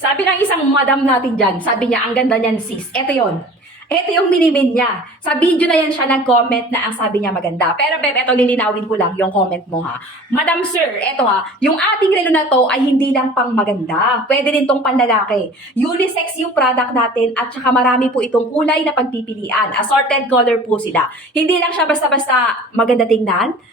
Sabi ng isang madam natin dyan, sabi niya, ang ganda niyan sis. Ito yon. Ito yung minimin niya. Sa video na yan siya nag-comment na ang sabi niya maganda. Pero beb, ito lilinawin ko lang yung comment mo ha. Madam sir, ito ha, yung ating relo na to ay hindi lang pang maganda. Pwede din tong panlalaki. Unisex yung product natin at saka marami po itong kulay na pagpipilian. Assorted color po sila. Hindi lang siya basta-basta maganda tingnan.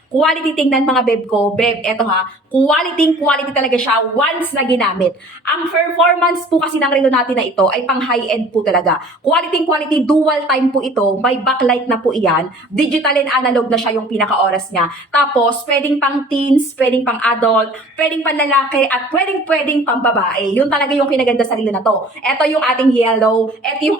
Quality tingnan mga beb ko. Beb, eto ha, quality talaga siya once na ginamit. Ang performance po kasi ng relo natin na ito ay pang high-end po talaga. Quality, dual time po ito. May backlight na po iyan. Digital and analog na siya yung pinaka-oras niya. Tapos, pwedeng pang teens, pwedeng pang adult, pwedeng pang lalaki, at pwedeng pang babae. Yun talaga yung kinaganda sa relo na to. Ito yung ating yellow, ito yung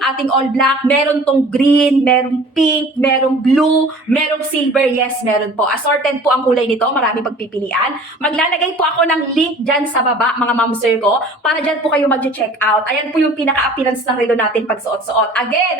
ating all black, meron tong green, meron pink, meron blue, merong silver, yes, meron po. Assorted po ang kulay nito, marami pagpipilian. Maglalagay po ako ng link dyan sa baba, mga mamsir ko, para dyan po kayo mag-check out. Ayan po yung pinaka-appearance ng relo natin pag suot-suot. Again,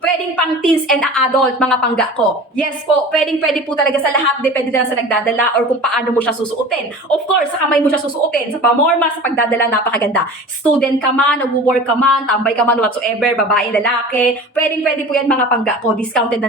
pwedeng pang teens and adult, mga pangga ko. Yes po, pwede po talaga sa lahat, depende na sa nagdadala or kung paano mo siya susuotin. Of course, sa kamay mo siya susuotin, sa pamorma, sa pagdadala, napakaganda. Student ka man, nag-work ka man, tambay ka man, whatsoever, babae, lalaki, pwede po yan mga pangga ko, discounted.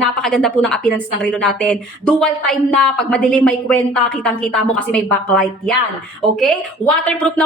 Napakaganda po ng appearance ng relo natin. Dual time na, pag madilim may kwenta, kitang-kita mo kasi may backlight yan. Okay? Waterproof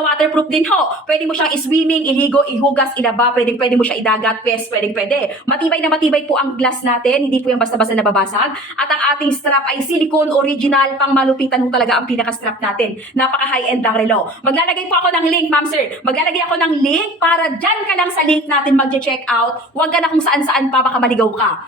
din ho. Pwede mo siyang swimming, iligo, ihugas, ilaba, pwede mo siya idagat, pwede. Matibay na matibay po ang glass natin, hindi po yung basta-basta nababasag. At ang ating strap ay silicone original, pang malupitan mo talaga ang pinaka-strap natin. Napaka-high-end ng relo. Maglalagay po ako ng link, ma'am sir. Maglalagay ako ng link para dyan ka lang sa link natin mag-check out. Huwag ka na kung saan-saan pa, baka maligaw ka.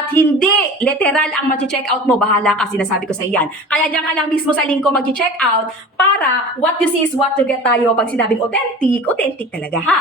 At hindi literal ang mag-check out mo. Bahala ka, sinasabi ko sa iyan. Kaya dyan ka lang mismo sa link ko mag-check out para what you see is what you get tayo. Pag sinabing authentic talaga ha.